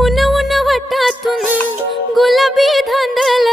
उन उन वटातून गुलाबी धांदल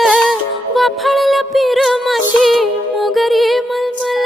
वाफाळला पीर माझी मोगरी मलमल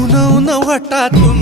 उन उन वटातून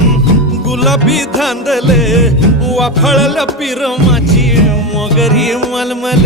गुलाबी धांदले वाफाळला पीर माझी मोगरी मलमल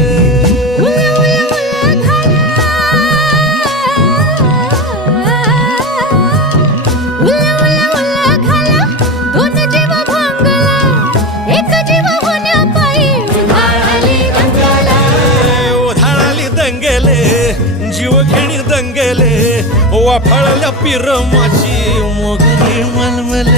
जीवघेणी दंगेले वाफाळल्या पीर माझी मोगरी मलमल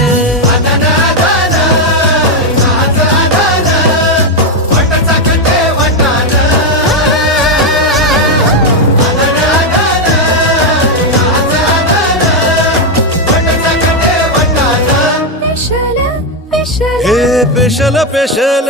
हे पेशल पेशल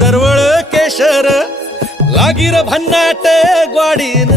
दरवळ केशर लागिर भन्नाट ग्वाडीन